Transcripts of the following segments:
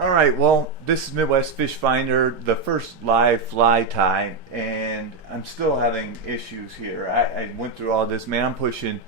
All right, well, this is Midwest Fish Finder, the first live fly tie, and I'm still having issues here. I went through all this, man. I'm pushing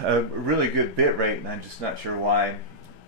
a really good bit rate, and I'm just not sure why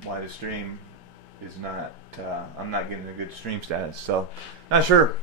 the stream is not. I'm not getting a good stream status, so not sure.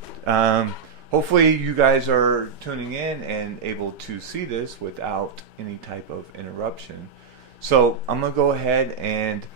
Hopefully, you guys are tuning in and able to see this without any type of interruption. So I'm gonna go ahead and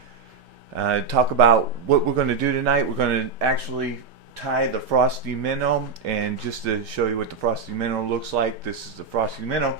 talk about what we're going to do tonight. We're going to actually tie the frosty minnow, and just to show you what the frosty minnow looks like, this is the frosty minnow.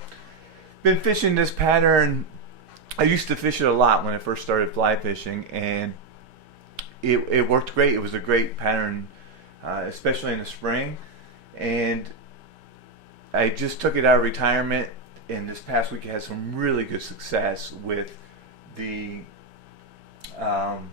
Been fishing this pattern. I used to fish it a lot when I first started fly fishing, and it worked great. It was a great pattern, especially in the spring. And I just took it out of retirement, and this past week I had some really good success the um,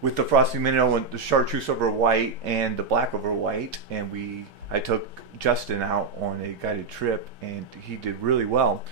with the frosty minnow and the chartreuse over white and the black over white. And I took Justin out on a guided trip, and he did really well.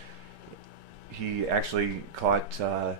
He actually caught a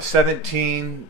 17,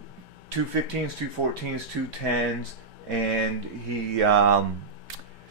two 15s, two 14s, two 10s, and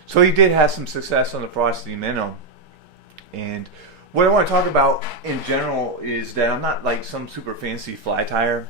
so he did have some success on the frosty minnow. And what I want to talk about in general is that I'm not like some super fancy fly tyer.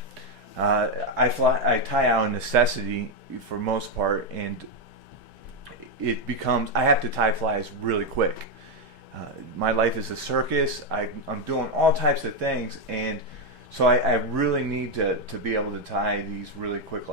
I tie out of necessity for most part, and it becomes I have to tie flies really quick. My life is a circus. I'm doing all types of things, and so I really need to be able to tie these really quick.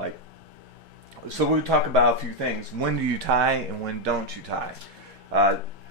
So we'll talk about a few things. When do you tie and when don't you tie?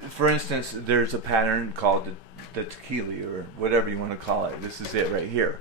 For instance, there's a pattern called the tequila, or whatever you want to call it. This is it right here.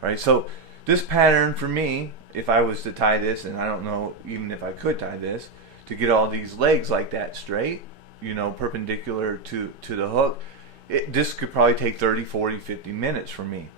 Right? So this pattern for me, if I was to tie this, and I don't know even if I could tie this, to get all these legs like that straight, perpendicular to the hook, this could probably take 30, 40, 50 minutes for me.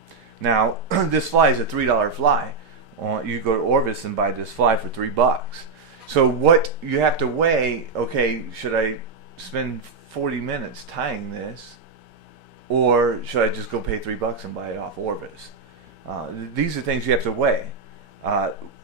Now, this fly is a $3 fly. You go to Orvis and buy this fly for $3. So what you have to weigh, okay, should I spend 40 minutes tying this, or should I just go pay $3 and buy it off Orvis? These are things you have to weigh.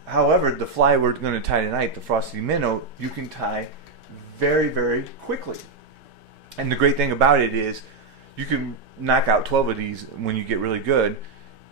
However, the fly we're going to tie tonight, the frosty minnow, you can tie very, very quickly. And the great thing about it is you can knock out 12 of these when you get really good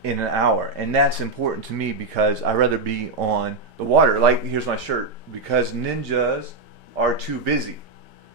in an hour. And that's important to me because I'd rather be on the water. Like, here's my shirt. Because ninjas are too busy.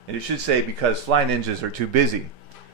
And it should say because fly ninjas are too busy.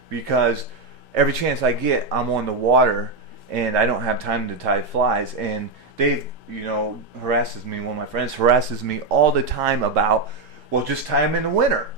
Because every chance I get, I'm on the water and I don't have time to tie flies. And Dave, harasses me, one of my friends harasses me all the time about, well, just tie them in the winter.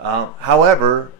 However,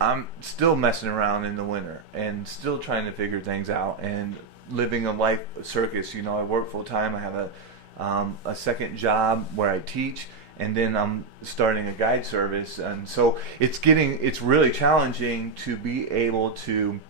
I'm still messing around in the winter and still trying to figure things out and living a life circus. I work full time. I have a second job where I teach, and then I'm starting a guide service, and so it's really challenging to be able to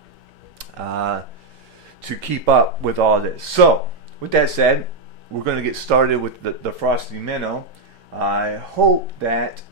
keep up with all this. So, with that said, we're going to get started with the frosty minnow. I hope that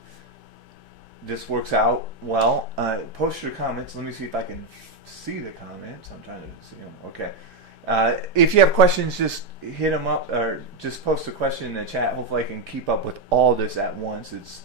this works out well. Post your comments. Let me see if I can see the comments. I'm trying to see them. Okay. If you have questions, just hit them up, or just post a question in the chat. Hopefully I can keep up with all this at once. It's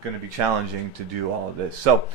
going to be challenging to do all of this. So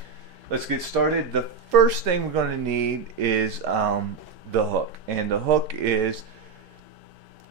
let's get started. The first thing we're going to need is the hook. And the hook is,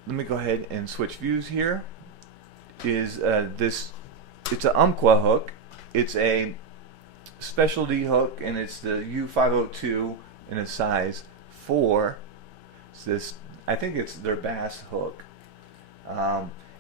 let me go ahead and switch views here, is it's an Umpqua hook. It's a specialty hook, and it's the U502 in a size 4. I think it's their bass hook.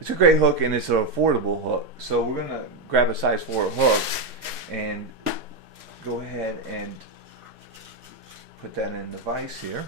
It's a great hook, and it's an affordable hook. So we're gonna grab a size 4 hook and go ahead and put that in the vise here.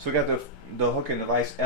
So we got the hook in the vise.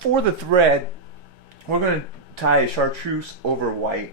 For the thread, we're going to tie a chartreuse over white,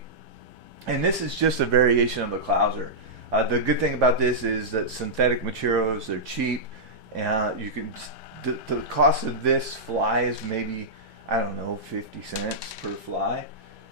and this is just a variation of the Clouser. The good thing about this is that synthetic materials, they're cheap. The cost of this fly is maybe, I don't know, 50 cents per fly.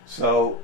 So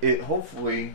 it hopefully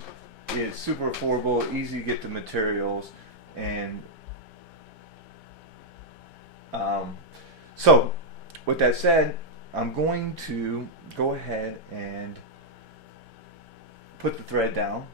is super affordable, easy to get the materials, and so with that said, I'm going to go ahead and put the thread down,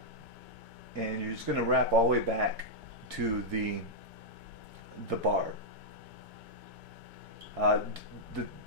and you're just going to wrap all the way back to the bar.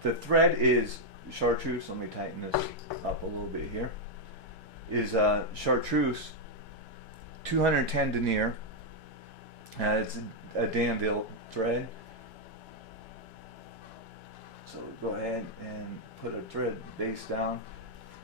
The thread is chartreuse. Let me tighten this up a little bit here. Is chartreuse 210 denier. It's a Danville thread. So go ahead and put a thread base down.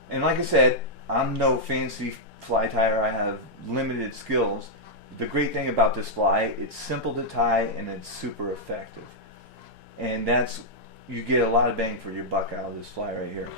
And like I said, I'm no fancy fly tyer. I have limited skills. The great thing about this fly, it's simple to tie and it's super effective. And that's, you get a lot of bang for your buck out of this fly right here.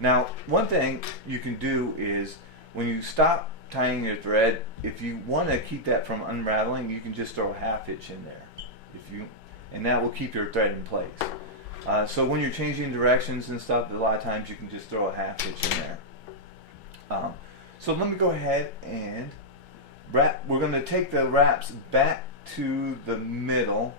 Now, one thing you can do is when you stop tying your thread, if you want to keep that from unraveling, you can just throw a half hitch in there. And that will keep your thread in place. So when you're changing directions and stuff, a lot of times you can just throw a half hitch in there. So let me go ahead and wrap. We're going to take the wraps back to the middle,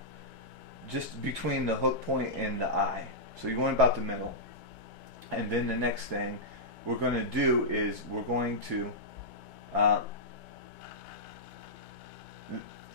just between the hook point and the eye. So you're going about the middle. And then the next thing we're going to do is we're going to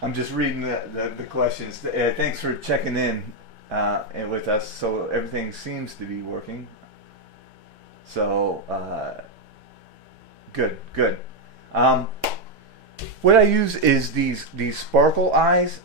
I'm just reading the questions. Thanks for checking in and with us. So everything seems to be working. So good. What I use is these sparkle eyes.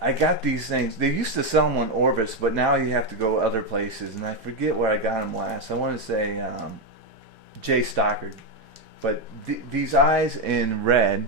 I got these things. They used to sell them on Orvis, but now you have to go other places, and I forget where I got them last. I want to say Jay Stockard. But these eyes in red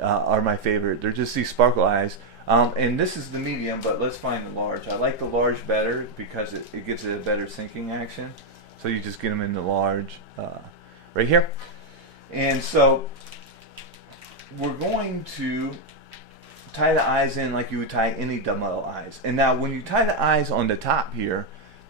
are my favorite. They're just these sparkle eyes. And this is the medium, but let's find the large. I like the large better because it gives it a better sinking action. So you just get them in the large right here. And so we're going to tie the eyes in like you would tie any double eyes. And now when you tie the eyes on the top here,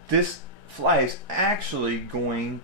this fly is actually going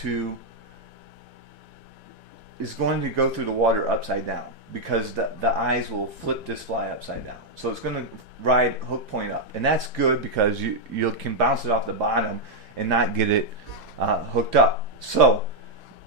to go through the water upside down, because the eyes will flip this fly upside down. So it's going to ride hook point up, and that's good because you can bounce it off the bottom and not get it hooked up. So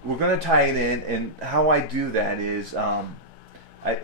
we're going to tie it in, and how I do that is I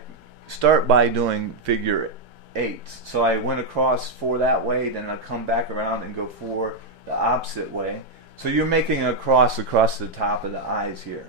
start by doing figure eights. So I went across 4 that way, then I come back around and go 4 the opposite way. So you're making a cross across the top of the eyes here.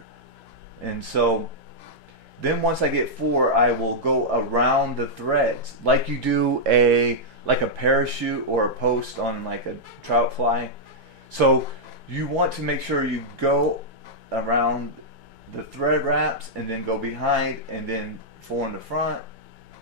And so then once I get 4, I will go around the threads like you do like a parachute or a post on like a trout fly. So you want to make sure you go around the thread wraps and then go behind, and then 4 in the front,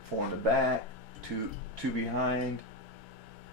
4 in the back, 2 behind,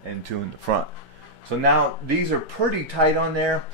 and 2 in the front. So now these are pretty tight on there.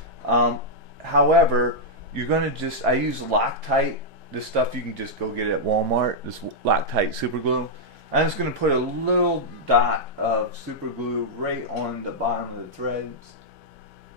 However, you're going to I use Loctite. This stuff you can just go get at Walmart, this Loctite super glue. I'm just going to put a little dot of super glue right on the bottom of the threads,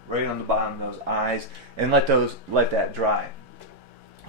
right on the bottom of those eyes, and let that dry.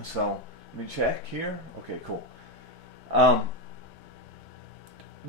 So let me check here. Okay, cool.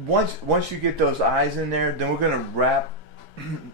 Once you get those eyes in there, then we're going to wrap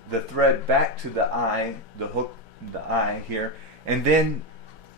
the thread back to the eye, the hook, the eye here, and then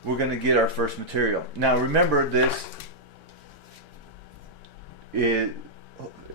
we're going to get our first material. Now remember, this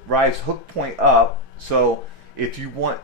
rides hook point up, so if you want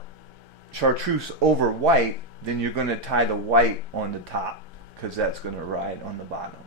chartreuse over white, then you're going to tie the white on the top, because that's going to ride on the bottom.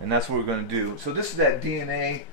And that's what we're going to do. So this is that DNA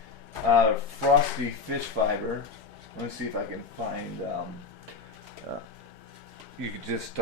frosty fish fiber. Let me see if I can find, you could just,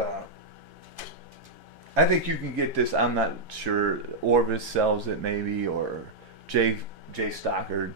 I think you can get this, I'm not sure, Orvis sells it maybe, or Jay Stockard.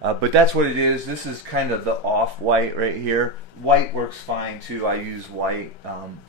But that's what it is. This is kind of the off-white right here. White works fine too. I use white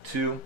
too.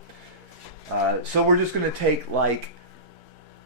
So we're just going to take, like,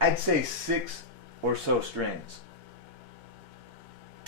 I'd say 6 or so strands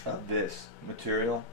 of this material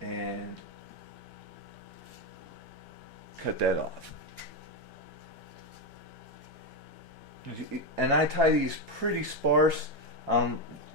and cut that off. And I tie these pretty sparse.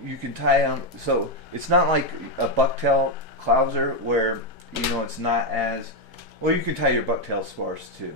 You can tie them so it's not like a bucktail clouser where it's not as well. You can tie your bucktail sparse too.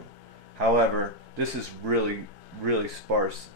However, this is really really sparse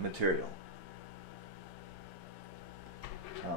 material.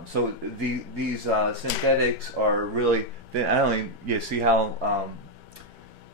So these synthetics are really thin. I don't even, you see how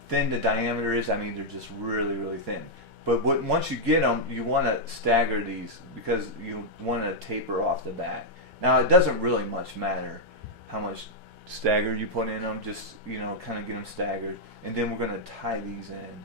thin the diameter is. I mean, they're just really really thin. But once you get them, you want to stagger these because you want to taper off the back. Now, it doesn't really much matter how much stagger you put in them. Just kind of get them staggered, and then we're going to tie these in.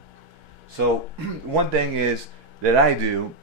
So one thing is that I do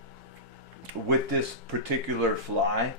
with this particular fly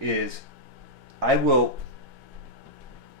is I will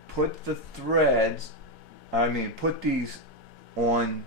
put the threads. Put these on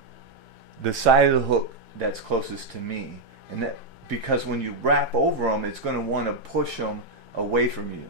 the side of the hook that's closest to me, and that because when you wrap over them, it's going to want to push them away from you.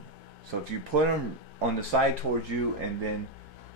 So if you put them on the side towards you and then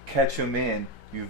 catch them in, you've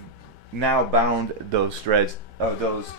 now bound those threads, those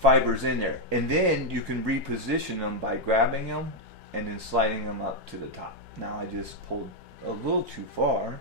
fibers in there, and then you can reposition them by grabbing them and then sliding them up to the top. Now I just pulled a little too far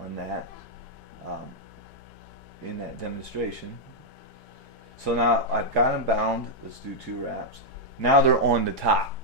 on that in that demonstration. So now I've got them bound. Let's do 2 wraps. Now they're on the top.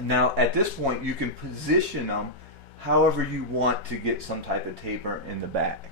Now at this point you can position them however you want to get some type of taper in the back.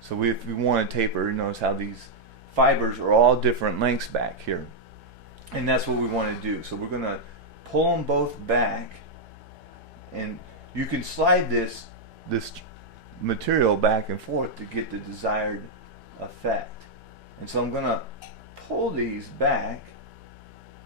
So if we want to taper, notice how these fibers are all different lengths back here. And that's what we want to do. So we're going to pull them both back, and you can slide this material back and forth to get the desired effect. And so I'm going to pull these back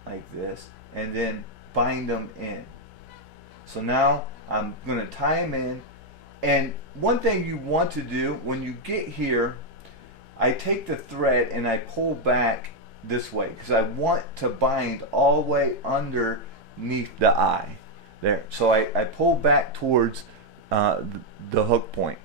like this and then bind them in. So now I'm going to tie them in. And one thing you want to do when you get here, I take the thread and I pull back this way because I want to bind all the way underneath the eye there. So I pull back towards the hook point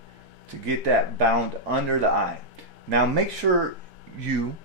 to get that bound under the eye. Now make sure you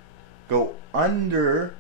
go under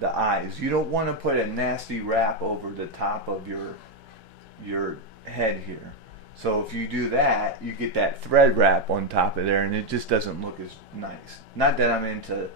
the eyes. You don't want to put a nasty wrap over the top of your head here. So if you do that, you get that thread wrap on top of there, and it just doesn't look as nice. Not that I'm into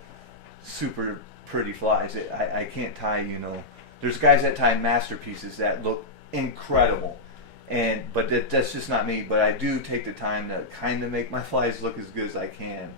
super pretty flies. I can't tie, there's guys that tie masterpieces that look incredible, but that's just not me. But I do take the time to kind of make my flies look as good as I can.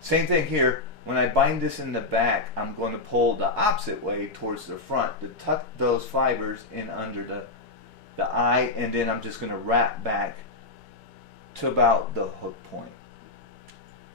Same thing here. When I bind this in the back, I'm going to pull the opposite way towards the front to tuck those fibers in under the eye, and then I'm just going to wrap back to about the hook point.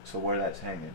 So where that's hanging.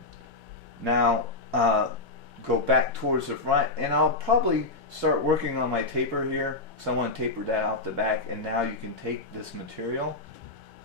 Now go back towards the front, and I'll probably start working on my taper here. So I want to taper that off the back, and now you can take this material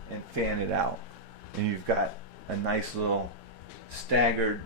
and fan it out, and you've got a nice little staggered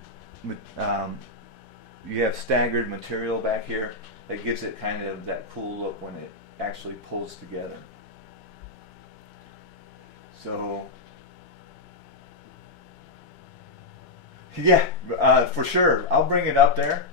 you have staggered material back here that gives it kind of that cool look when it actually pulls together. So yeah, for sure I'll bring it up there.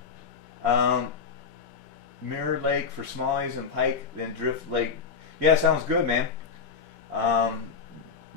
Mirror Lake for smallies and pike, then Drift Lake. Yeah, sounds good, man.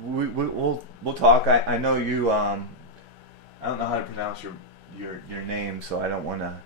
We'll talk. I know you. I don't know how to pronounce your name, so I don't want to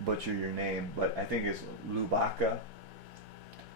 butcher your name, but I think it's Lubaka.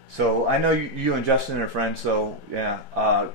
So I know you and Justin are friends, so yeah,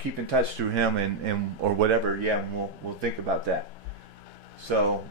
keep in touch through him and or whatever. Yeah, and we'll think about that. So,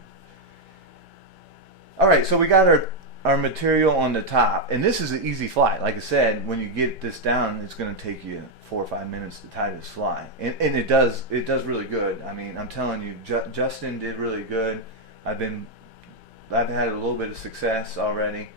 all right, so we got our material on the top, and this is an easy fly. Like I said, when you get this down, it's going to take you 4 or 5 minutes to tie this fly, and it does really good. I mean, I'm telling you, Justin did really good. I've had a little bit of success already,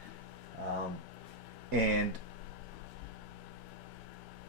and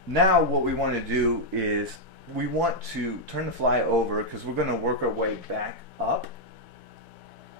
now what we want to do is we want to turn the fly over because we're going to work our way back up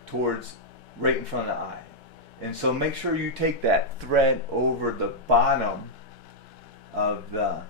towards right in front of the eye. And so make sure you take that thread over the bottom of the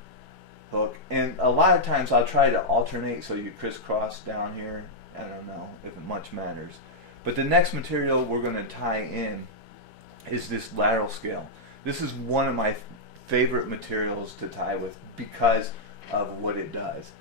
hook. And a lot of times I'll try to alternate so you crisscross down here. I don't know if it much matters. But the next material we're going to tie in is this lateral scale. This is one of my favorite materials to tie with because of what it does.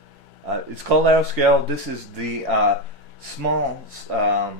It's called lateral scale. This is the small, I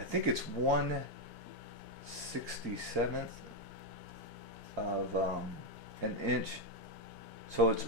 think it's 1/67th of an inch. So it's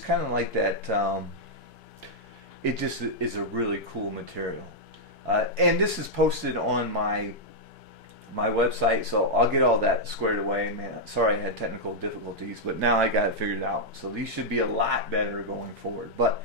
kind of like that. It just is a really cool material. And this is posted on my website, so I'll get all that squared away. Man, sorry I had technical difficulties, but now I got it figured out. So these should be a lot better going forward. But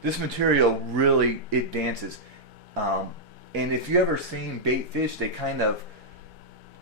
this material really, it dances. And if you ever seen bait fish, they kind of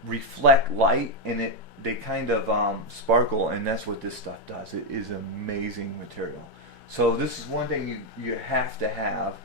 reflect light, and they kind of sparkle, and that's what this stuff does. It is amazing material. So this is one thing you have to have.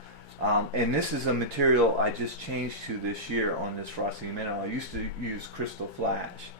And this is a material I just changed to this year on this frosty minnow. I used to use Crystal Flash.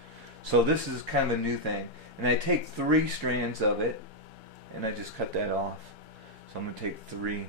So this is kind of a new thing. And I take 3 strands of it, and I just cut that off. So I'm going to take 3.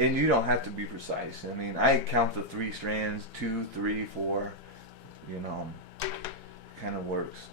And you don't have to be precise. I mean, I count the 3 strands, 2, 3, 4, you know. Kind of works.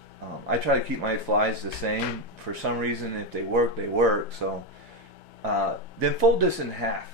I try to keep my flies the same. For some reason, if they work, they work. So then fold this in half,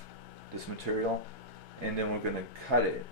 this material, and then we're going to cut it.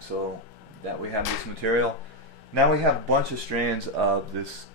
So that we have this material. Now we have a bunch of strands of this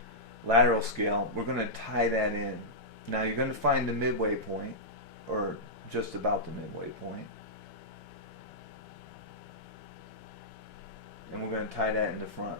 lateral scale. We're going to tie that in. Now you're going to find the midway point, or just about the midway point. And we're going to tie that in the front.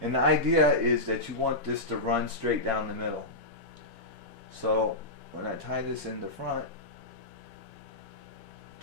And the idea is that you want this to run straight down the middle. So when I tie this in the front,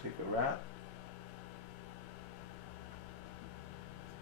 take a wrap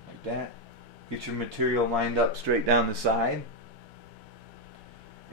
like that. Get your material lined up straight down the side.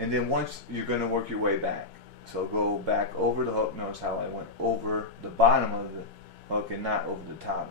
And then once you're going to work your way back. So go back over the hook. Notice how I went over the bottom of the hook and not over the top.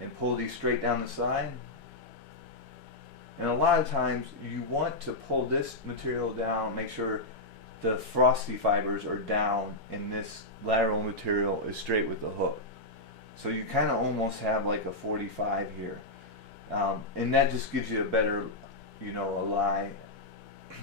And pull these straight down the side. And a lot of times you want to pull this material down, make sure the frosty fibers are down and this lateral material is straight with the hook. So you kind of almost have like a 45 here. And that just gives you a better, a lie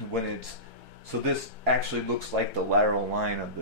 when it's, so this actually looks like the lateral line of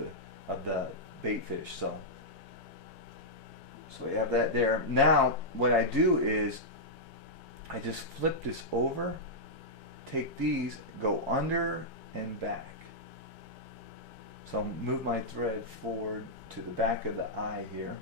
the bait fish. So we have that there. Now what I do is I just flip this over, take these, go under and back. So I'll move my thread forward to the back of the eye here.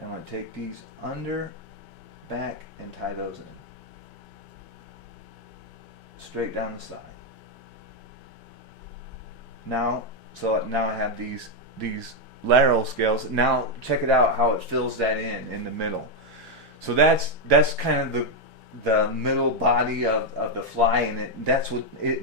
And I'm going to take these under, back, and tie those in. Straight down the side. Now I have these lateral scales. Now check it out how it fills that in the middle. So that's kind of the middle body of the fly, and that's what it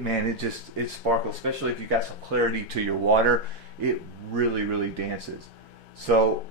sparkles, especially if you got some clarity to your water. It really dances. So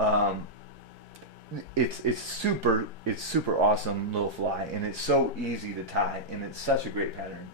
it's super awesome little fly, and it's so easy to tie, and it's such a great pattern.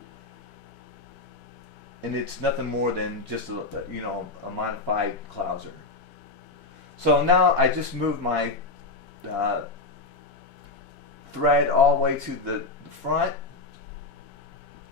And it's nothing more than just a modified clouser. So now I just moved my thread all the way to the front,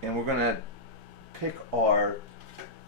and we're going to pick our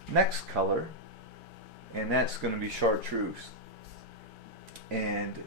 next color, and that's going to be chartreuse. And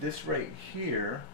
this right here,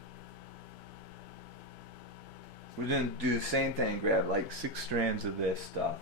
we're going to do the same thing, grab like 6 strands of this stuff.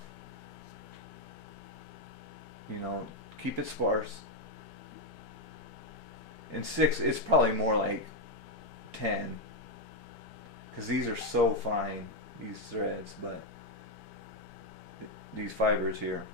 Keep it sparse. And 6, it's probably more like 10. Because these are so fine, these threads, but these fibers here.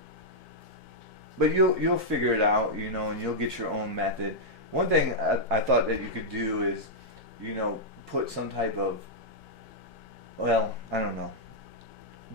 But you'll figure it out, and you'll get your own method. One thing I thought that you could do is, put some type of, well, I don't know.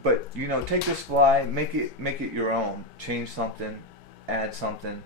But, take this fly, make it your own. Change something, add something,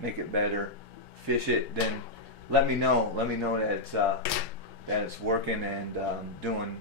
make it better, fish it, then let me know. Let me know that it's working and doing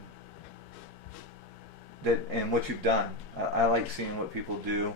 that and what you've done. I like seeing what people do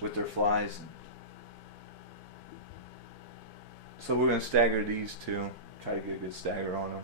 with their flies. So we're going to stagger these two. Try to get a good stagger on them.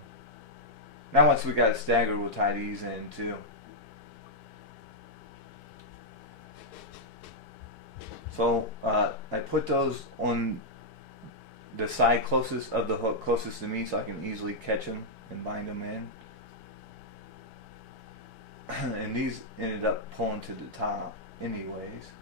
Now once we got it staggered, we'll tie these in too. So I put those on the side closest of the hook, closest to me, so I can easily catch them and bind them in. And these ended up pulling to the top anyways.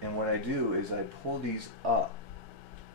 And what I do is I pull these up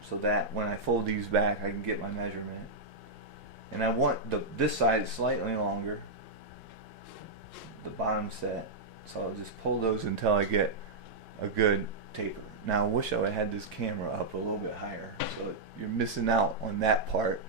so that when I fold these back I can get my measurement. And I want this side slightly longer, the bottom set, so I'll just pull those until I get a good taper. Now I wish I would have had this camera up a little bit higher, so you're missing out on that part.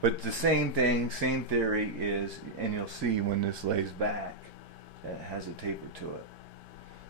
But the same thing, same theory is, and you'll see when this lays back, that it has a taper to it.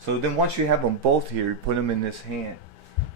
So then once you have them both here, put them in this hand,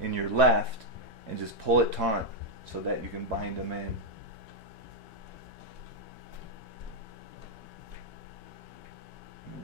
in your left, and just pull it taut so that you can bind them in.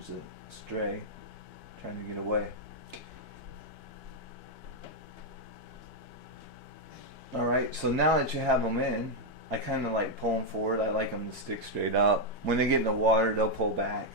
There's a stray trying to get away. Alright, so now that you have them in, I kind of like pull them forward. I like them to stick straight up. When they get in the water, they'll pull back.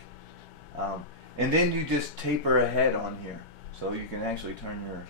And then you just taper a head on here. So you can actually turn your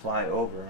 fly over.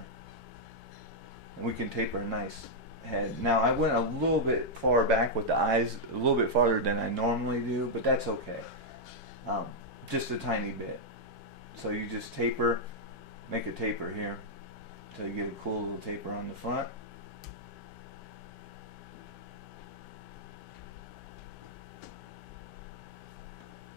And we can taper a nice head. Now I went a little bit far back with the eyes, a little bit farther than I normally do, but that's okay. Just a tiny bit. So you just taper, make a taper here until you get a cool little taper on the front.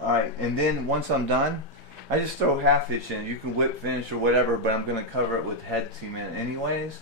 Alright, and then once I'm done, I just throw half hitch in. You can whip finish or whatever, but I'm going to cover it with head cement anyways.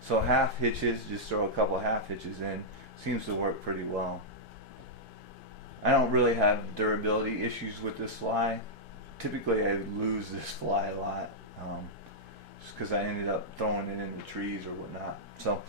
So half hitches, just throw a couple half hitches in. Seems to work pretty well. I don't really have durability issues with this fly. Typically I lose this fly a lot, just because I ended up throwing it into trees or whatnot. So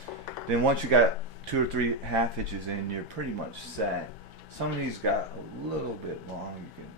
then once you got 2 or 3 half hitches in, you're pretty much set. Some of these got a little bit long. You can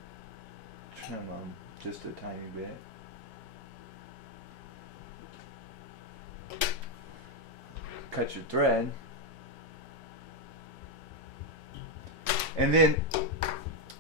trim them just a tiny bit. Cut your thread. And then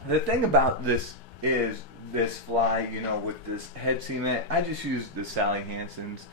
the thing about this is this fly, you know, with this head cement, I just use the Sally Hansen's.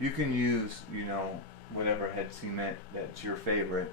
You can use, you know, whatever head cement that's your favorite.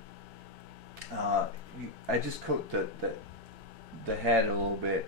I just coat the head a little bit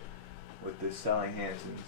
with this Sally Hansen's.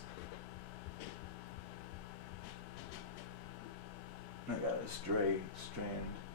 I got a stray strand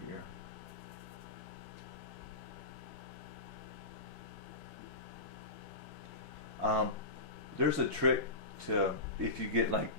here. There's a trick to, if you get like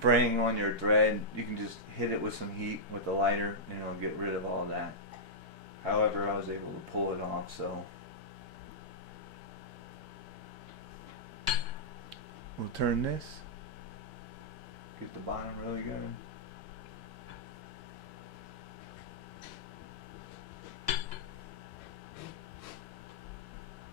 fraying on your thread, you can just hit it with some heat with a lighter and it'll get rid of all of that. However, I was able to pull it off, so we'll turn this, get the bottom really good.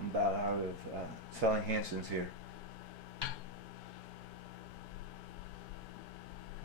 I'm about out of Sally Hansen's here.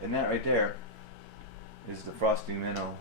And that right there is the Frosty Minnow.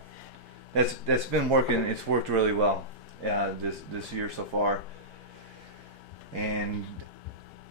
That's been working. It's worked really well this year so far, and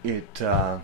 it's a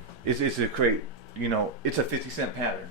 great, you know, it's a 50-cent pattern.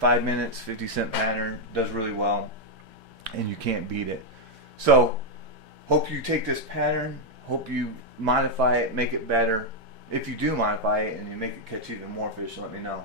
5 minutes, 50-cent pattern, does really well, and you can't beat it. So hope you take this pattern. Hope you modify it, make it better. If you do modify it and you make it catch even more fish, let me know.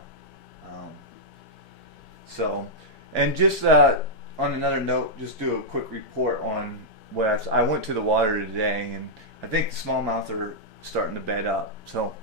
So, and just on another note, just do a quick report on what I went to the water today, and I think the smallmouth are starting to bed up. So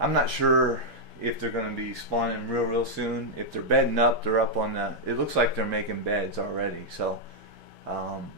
I'm not sure if they're going to be spawning real soon. If they're bedding up, they're up on the, it looks like they're making beds already. So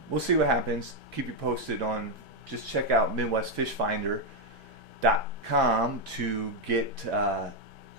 we'll see what happens. Keep you posted on, just check out MidwestFishFinder.com to get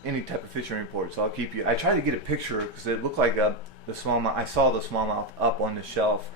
any type of fishing reports. So I'll keep you, I tried to get a picture because it looked like the smallmouth, I saw the smallmouth up on the shelf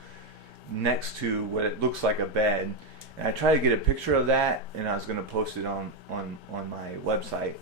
next to what it looks like a bed, and I tried to get a picture of that, and I was going to post it on my website,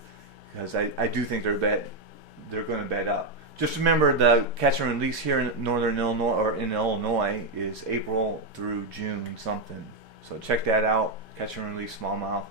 because I do think they're going to bed up. Just remember, the catch and release here in northern Illinois, or in Illinois, is April through June something. So check that out, catch and release smallmouth.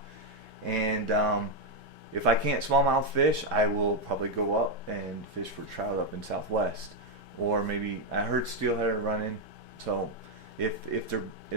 And if I can't smallmouth fish, I will probably go up and fish for trout up in Southwest, or maybe I heard steelhead are running. So if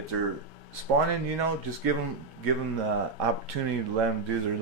they're spawning, you know, just give them the opportunity to let them do their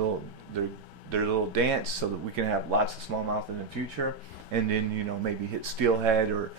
little dance, so that we can have lots of smallmouth in the future. And then, you know, maybe hit steelhead or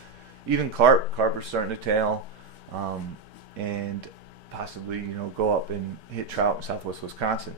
even carp. Carp are starting to tail, and possibly, you know, go up and hit trout in Southwest Wisconsin.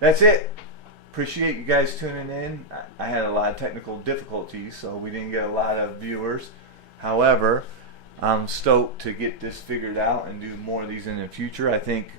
That's it. Appreciate you guys tuning in. I had a lot of technical difficulties, so we didn't get a lot of viewers. However, I'm stoked to get this figured out and do more of these in the future. I think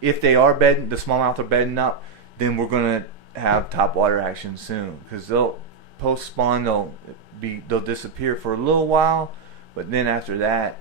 if they are bedding, the smallmouth are bedding up, then we're going to have topwater action soon, because they'll post spawn, they'll disappear for a little while, but then after that,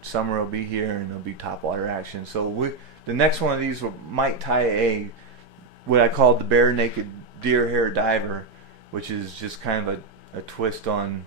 summer will be here and there'll be topwater action. So the next one of these might tie what I call the bare naked deer hair diver, which is just kind of a twist on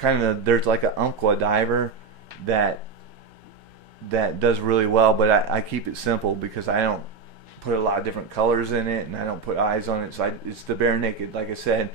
there's like an Umpqua diver that does really well, but I keep it simple because I don't put a lot of different colors in it, and I don't put eyes on it. So it's the bare naked, like I said,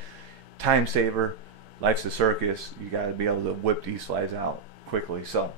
time saver. Life's a circus. You got to be able to whip these flies out quickly. So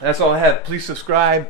that's all I have. Please subscribe.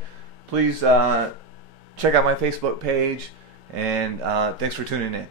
Please check out my Facebook page, and thanks for tuning in.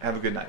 Have a good night.